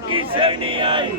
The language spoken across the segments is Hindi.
की श्रेणी आई।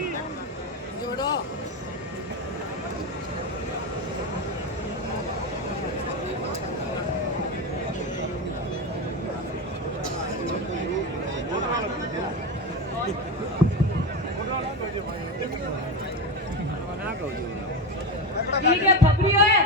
ठीक है, फपरी है।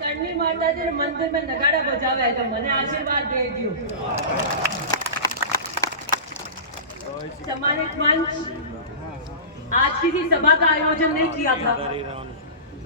करनी माता जी मंदिर में नगाड़ा बजावा है तो मने आशीर्वाद दे दियो। सम्मानित मंच, आज किसी सभा का आयोजन नहीं किया था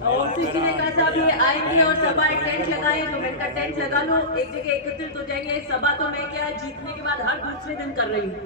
और किसी ने कहा साहब ये आएंगे और सभा एक टेंट लगाए तो मैंने कहा टेंट लगा लो, एक जगह एकत्रित हो जाएंगे। सभा तो मैं क्या जीतने के बाद हर दूसरे दिन कर रही हूँ,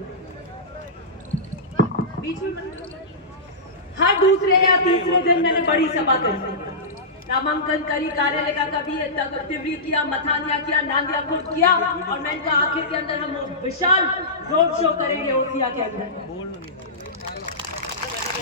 बीच में हर दूसरे या तीसरे दिन मैंने बड़ी सभा करी, नामांकन करी, कार्यालय का कभी तिवरी किया, मथानिया किया, नांदिया खुद किया और मैंने कहा आखिर के अंदर हम विशाल रोड शो करेंगे ओसिया के अंदर।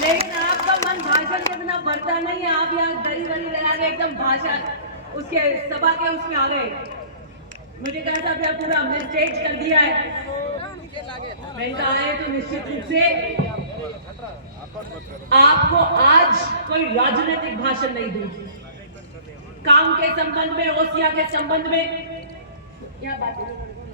लेकिन आपका मन भाषण के बिना भरता नहीं है, आप यहाँ दरी दरी लगा के एकदम भाषण उसके सभा के उसमें आ गए। मुझे कहा था क्या पूरा हमने स्टेज कर दिया है, मैंने कहा है तो निश्चित रूप से आपको आज कोई राजनीतिक भाषण नहीं दूंगी। काम के संबंध में, ओसिया के संबंध में क्या बात है,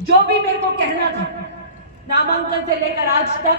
जो भी मेरे को कहना था नामांकन से लेकर आज तक,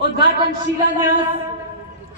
उद्घाटन, शिलान्यास,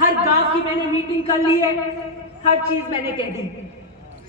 हर गांव की मैंने मीटिंग कर ली है, हर चीज मैंने कह दी।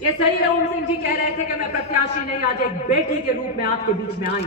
ये सही है, ओम सिंह जी कह रहे थे कि मैं प्रत्याशी नहीं, आज एक बेटी के रूप में आपके बीच में आई।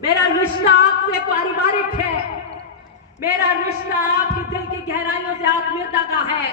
मेरा रिश्ता आपसे पारिवारिक है, मेरा रिश्ता आपकी दिल की गहराइयों से आत्मीयता का है,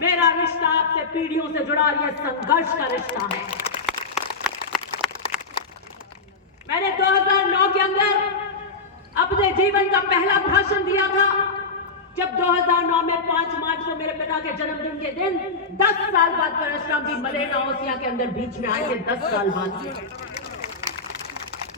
मेरा रिश्ता आपसे पीढ़ियों से जुड़ा यह संघर्ष का रिश्ता है। मैंने 2009 के अंदर अपने जीवन का पहला भाषण दिया था, जब 2009 में 5 मार्च को मेरे पिता के जन्मदिन के दिन 10 साल बाद परशुराम जी मलेना ओसिया के अंदर बीच में आए थे, 10 साल बाद।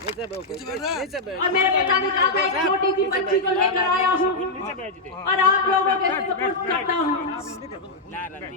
और मेरे पिता ने कहा था एक छोटी सी बच्ची को लेकर आया हूँ और आप लोगों के सपोर्ट करता हूँ,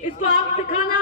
इसको आप सिखाना,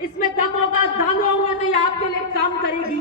इसमें दम होगा, दाने होंगे तो ये आपके लिए काम करेगी।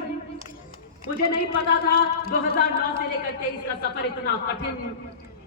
मुझे नहीं पता था 2009 से लेकर 23 का सफर इतना कठिन,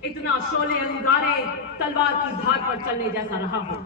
इतना शोले अंगारे, तलवार की धार पर चलने जैसा रहा हो।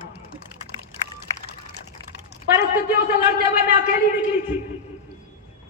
परिस्थितियों से लड़ते हुए मैं अकेली निकली थी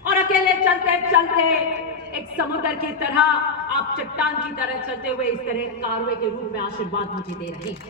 और अकेले चलते चलते एक समुद्र की तरह, आप चट्टान की तरह चलते हुए इस तरह कारवे के रूप में आशीर्वाद मुझे दे रहे हैं।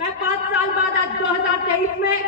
मैं 5 साल बाद आज 2023 में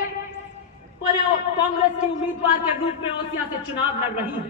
कांग्रेस की उम्मीदवार के रूप में ओसिया से चुनाव लड़ रही हूं,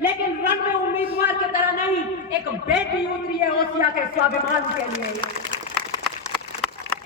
लेकिन रण में उम्मीदवार की तरह नहीं, एक बेटी उतरी है ओसिया के स्वाभिमान के लिए,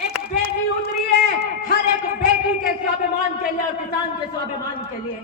एक बेटी उतरी है हर एक बेटी के स्वाभिमान के लिए और किसान के स्वाभिमान के लिए।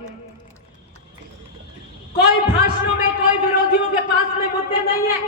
कोई भाषणों में, कोई विरोधियों के पास में मुद्दे नहीं है,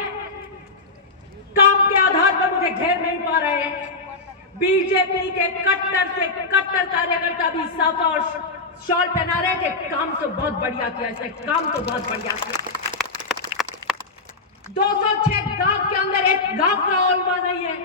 काम के आधार पर मुझे घेर नहीं पा रहे हैं। बीजेपी के कट्टर से कट्टर कार्यकर्ता भी साफा और शॉल पहना रहे हैं कि काम तो बहुत बढ़िया किया, इसने काम तो बहुत बढ़िया किया। 206 गांव के अंदर एक गांव का ओलमा नहीं है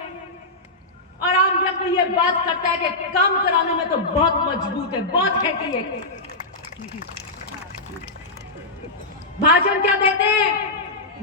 और आम व्यक्ति ये बात करता है कि काम कराने में तो बहुत मजबूत है, बहुत हैटी है। भाषण क्या देते हैं,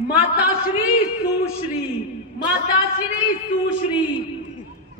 माताश्री सुश्री, माताश्री सुश्री।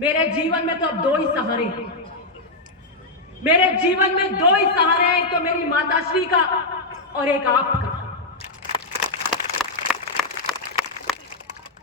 मेरे जीवन में तो अब 2 ही सहारे हैं, मेरे जीवन में 2 ही सहारे हैं, एक तो मेरी माताश्री का और एक आपका।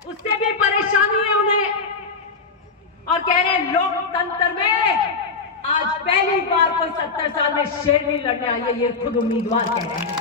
उससे भी परेशानी है उन्हें और कह रहे हैं लोकतंत्र में आज पहली बार कोई 70 साल में शेरनी लड़ने आई है, ये खुद उम्मीदवार कह रहे हैं।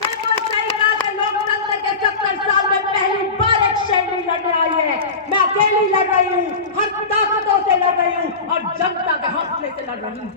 बिल्कुल सही कहा कि लोकतंत्र के 70 साल में पहली बार एक शेरनी लड़ने आई है। मैं अकेली लड़ रही हूँ, हर ताकतों से लड़ रही हूँ और जनता के हौसले से लड़ रही हूँ,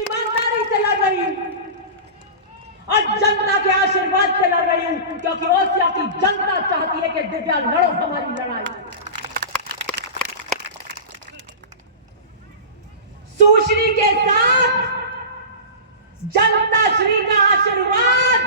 ईमानदारी से लड़ रही हूँ और जनता के आशीर्वाद से लड़ रही हूँ, क्योंकि ओसिया की जनता चाहती है कि दिव्या लड़ो हमारी लड़ाई। सुश्री के साथ जनता श्री का आशीर्वाद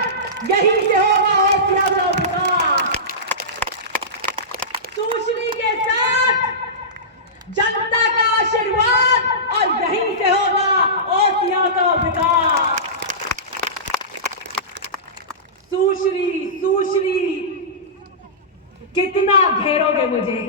यही से होगा ओसिया का विकास। सुश्री के साथ जनता का आशीर्वाद कितना घेरोगे मुझे?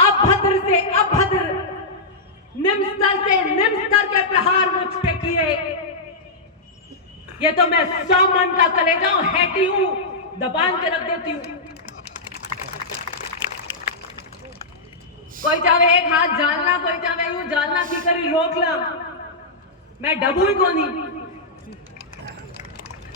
अभद्र से अभद्र, निम्न स्तर से निम्न स्तर के प्रहार मुझ पे किए। ये तो मैं 100 मन का कलेजा हैटी हूं, दबान के रख देती हूं। कोई चाहे एक हाथ जानना, कोई चाहे यूं जानना की करी रोक ला, मैं डबू ही को नहीं।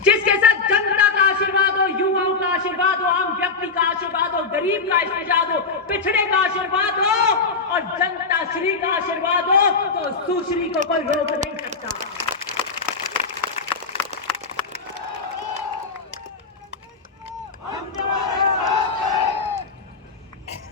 जिसके साथ जनता का आशीर्वाद हो, युवाओं का आशीर्वाद हो, आम व्यक्ति का आशीर्वाद हो, गरीब का आशीर्वाद हो, पिछड़े का आशीर्वाद हो और जनता श्री का आशीर्वाद हो, तो सुश्री को कोई रोक नहीं सकता।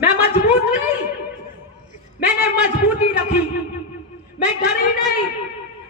मैं मजबूत नहीं, मैंने मजबूती रखी, मैं डरी नहीं,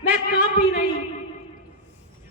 मैं कांपी नहीं,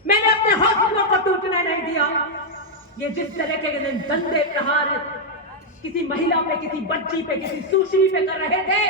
मैंने अपने हौसलों को टूटने नहीं दिया। ये जिस तरह के गंदे प्रहार किसी महिला पे, किसी बच्ची पे, किसी सुश्री पे कर रहे थे,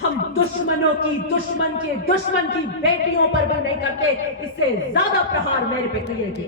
हम दुश्मनों की, दुश्मन के दुश्मन की बेटियों पर भी नहीं करते। इससे ज्यादा प्रहार मेरे पे किए थे।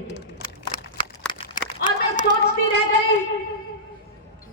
और मैं सोचती रह गई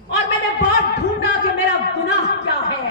और मैंने बहुत ढूंढा कि मेरा गुनाह क्या है,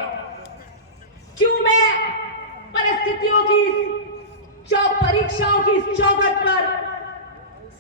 क्यों मैं परिस्थितियों की, परीक्षाओं की चौखट पर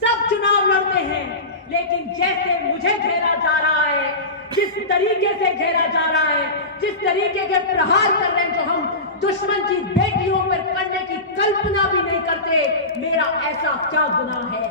सब चुनाव लड़ते हैं, लेकिन जैसे मुझे घेरा जा रहा है, जिस तरीके से घेरा जा रहा है, जिस तरीके के प्रहार कर रहे हैं, जो हम दुश्मन की बेटियों पर करने की कल्पना भी नहीं करते, मेरा ऐसा क्या गुनाह है?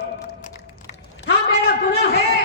हाँ, मेरा गुनाह है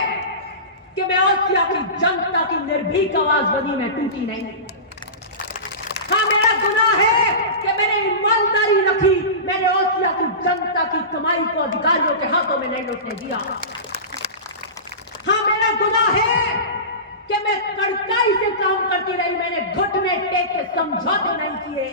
कि मैं ओसिया की जनता की निर्भीक आवाज बनी, मैं टूटी नहीं। हाँ, मेरा गुनाह है कि मैंने ईमानदारी रखी, मैंने ओसिया की जनता की कमाई को अधिकारियों के हाथों में नहीं लौटने दिया। हाँ, मेरा गुनाह है कि मैं कड़काई से काम करती रही, मैंने घुटने टेक के समझौते नहीं किए।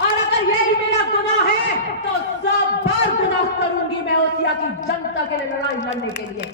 और अगर यही मेरा गुनाह है तो 100 बार गुनाह करूंगी मैं ओसिया की जनता के लिए लड़ाई लड़ने के लिए।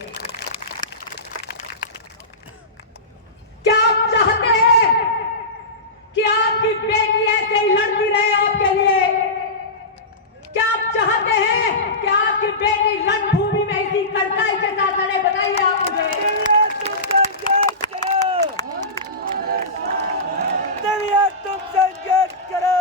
क्या आप चाहते हैं कि आपकी बेटी ऐसे ही लड़ती रहे आपके लिए? क्या आप चाहते हैं कि आपकी बेटी रणभूमि में इसी कड़काई के साथ लड़े? बताइए आप मुझे। तुम संघर्ष करो।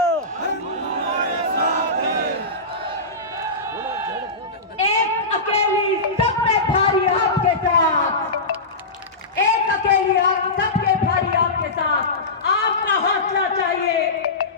एक अकेली सब पे भारी आपके साथ, एक अकेली आप सबके भारी आपके साथ। आपका हौसला चाहिए,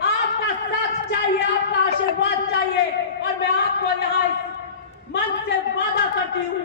आपका साथ चाहिए, आपका आशीर्वाद चाहिए। और मैं आपको यहाँ इस मन से वादा करती हूँ,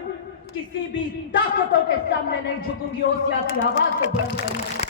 किसी भी ताकतों के सामने नहीं झुकूंगी, ओसिया की आवाज को बुलंद करूंगी।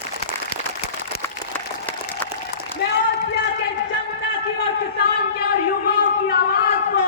मैं ओसिया के जनता की और किसान के और युवाओं की आवाज को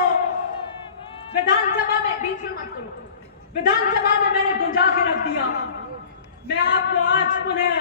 विधानसभा में, बीच में मत करो, विधानसभा में मैंने गुंजा के रख दिया। मैं आपको आज पुनः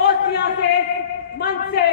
ओसिया से, मन से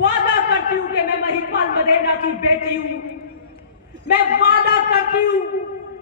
वादा करती हूं कि मैं महिपाल मदेना की बेटी हूं। मैं वादा करती हूं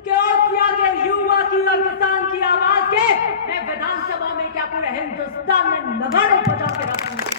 कि ओसिया के युवा की और किसान की आवाज के मैं विधानसभा में क्या पूरे हिंदुस्तान में नगाड़े बजा के रखूंगी।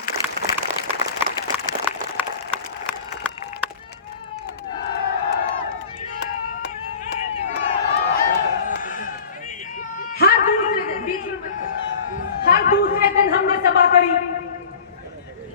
हर दूसरे दिन हमने सभा करी,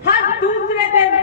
हर दूसरे दिन,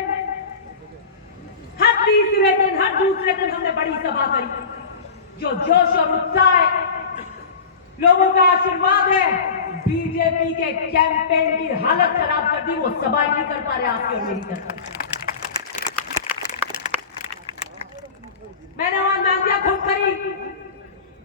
हर तीसरे दिन, हर दूसरे दिन हमने बड़ी सभा करी। जो जोश और उत्साह है, लोगों का आशीर्वाद है, बीजेपी के कैंपेन की हालत खराब कर दी। वो सभा नहीं कर पा रहे आपकी और मेरी तरफ। मैंने वहां नांदिया खूब करी,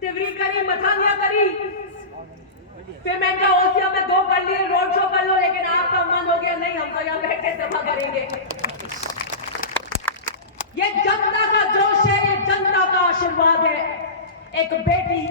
तिवरी करी, मथानिया करी, फिर मैं क्या ओसिया में 2 कर लिए, रोड शो कर लो, लेकिन आपका मन हो गया नहीं, हम तो यहाँ बैठ के सभा करेंगे। ये जनता का जोश है, ये जनता का आशीर्वाद है। एक बेटी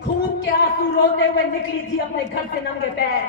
खून के आंसू रोते हुए निकली थी अपने घर से नंगे पैर,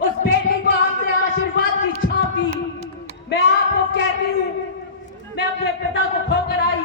उस बेटी को आपने आशीर्वाद की छाप दी। मैं आपको कहती हूँ, मैं अपने पिता को खोकर आई,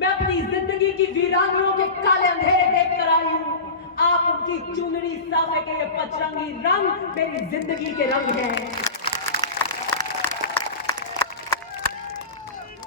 मैं अपनी जिंदगी की वीरानियों के काले अंधेरे देख कर आई हूँ। आप उनकी चुनरी साफे के ये पचरंगी रंग मेरी जिंदगी के रंग हैं।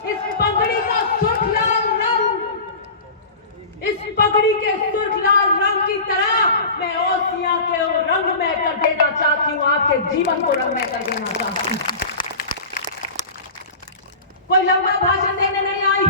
इस पगड़ी का सुर्ख लाल रंग, इस पगड़ी के सुर्ख लाल रंग की हूं, आपके जीवन को रंगमय कर देना चाहती हूं। कोई लंबा भाषण देने नहीं आई।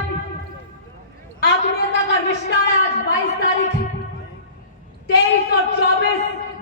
आत्मीयता का रिश्ता है। आज 22 तारीख, 23 और 24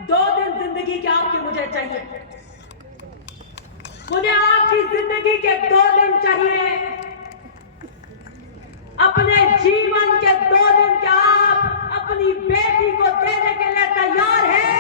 2 दिन जिंदगी के आपके मुझे चाहिए। मुझे आपकी जिंदगी के 2 दिन चाहिए। अपने जीवन के 2 दिन क्या आप अपनी बेटी को देने के लिए तैयार हैं?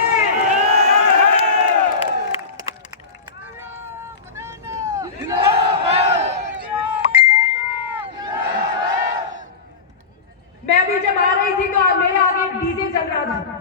मैं अभी जब आ रही थी तो मेरे आगे डीजे चल रहा था।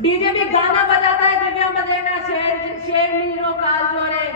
डीजे में गाना बजाता है दिव्या मदेना शेरनी नो काल जोरे,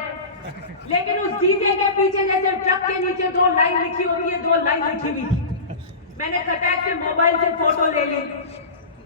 लेकिन उस डीजे के पीछे जैसे ट्रक के नीचे 2 लाइन लिखी होती है, 2 लाइन लिखी हुई थी। मैंने खटाक से मोबाइल से फोटो ले ली।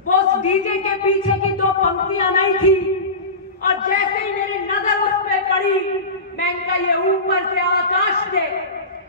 वो उस डीजे के पीछे की 2 पंक्तियां नहीं थी, और जैसे ही मेरी नजर उस पे पड़ी, मैंने कहा ये ऊपर से आकाश से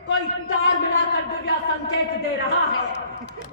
कोई तार मिलाकर दिव्या संकेत दे रहा है।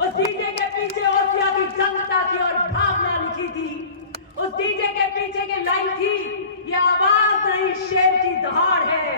उस डीजे के पीछे ओसिया की जनता की और भावना लिखी थी। उस डीजे के पीछे की लाइन थी, ये आवाज नहीं शेर की दहाड़ है,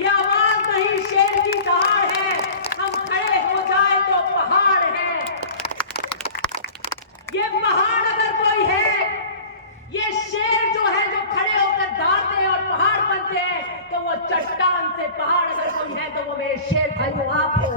ये आवाज नहीं शेर की दहाड़ है, हम खड़े हो जाए तो पहाड़ है। ये पहाड़ अगर कोई है, ये शेर जो है जो खड़े होकर दहाड़ते हैं और पहाड़ बनते हैं, तो वो चट्टान से पहाड़ अगर कोई है तो वो मेरे शेर भाइयों आप हो।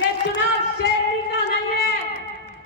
ये चुनाव शेरनी का नहीं है,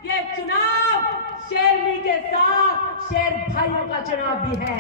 ये चुनाव शेरनी के साथ शेर भाइयों का चुनाव भी है।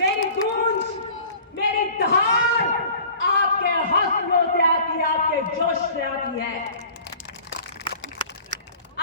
मेरी गूंज, मेरी दहाड़ आपके हौसलों से आती है, आपके जोश से आती है।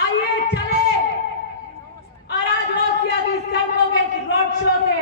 आइए चले और आज ओसिया की सड़कों के रोड शो से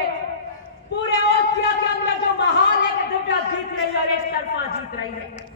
पूरे ओसिया के अंदर जो माहौल है कि दिव्या जीत रही है और एक तरफा जीत रही है।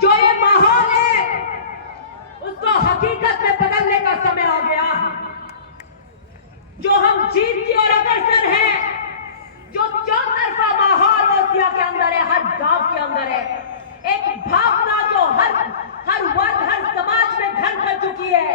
जो ये माहौल है उसको हकीकत में बदलने का समय आ गया है। जो हम जीत की ओर अग्रसर है, जो चौतरफा माहौल ओसिया के अंदर है, हर गांव के अंदर है, एक भावना जो हर वर्ग, हर समाज में घर कर चुकी है,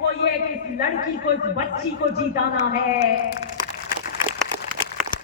वो ये कि इस लड़की को, इस बच्ची को जीताना है।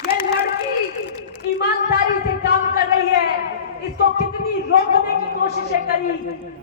ये लड़की ईमानदारी से काम कर रही है। इसको कितनी रोकने की कोशिशें करी,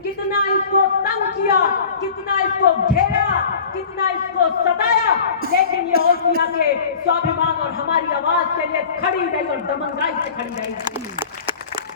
कितना इसको तंग किया, कितना इसको घेरा, कितना इसको सताया, लेकिन ये ओसिया के स्वाभिमान और हमारी आवाज के लिए खड़ी रही और दमनगाई से खड़ी रही।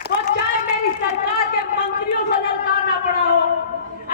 तो चाहे मेरी सरकार के मंत्रियों को ललकारना पड़ा हो,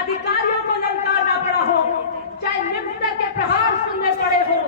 अधिकारियों को ललकारना पड़ा हो, चाहे निम्नतर के प्रहार सुनने पड़े हो,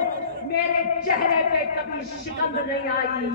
मेरे चेहरे पे कभी शिकंद नहीं आई,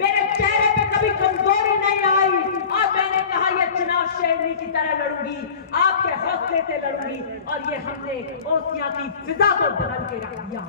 मेरे चेहरे पे कभी कमजोरी नहीं आई। और मैंने कहा ये चुनाव शेरनी की तरह लड़ूंगी, आपके हौसले से लड़ूंगी, और ये हमने ओसिया की फिजा को बदल के रख दिया।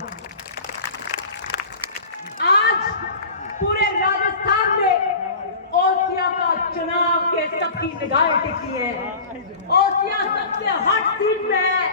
आज पूरे राजस्थान में ओसिया का चुनाव के सबकी निगाहें टिकी है। ओसिया सबसे हॉट सीट में है।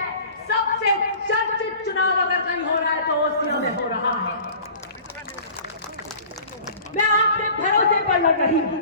सबसे चर्चित चुनाव अगर कहीं हो रहा है तो ओसिया में हो रहा है। मैं आपके भरोसे पर लड़ रही हूं,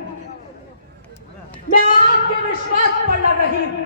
मैं आपके विश्वास पर लड़ रही हूं।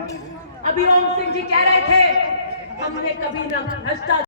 अभी ओम सिंह जी कह रहे थे हमने कभी न भ्रष्टाचार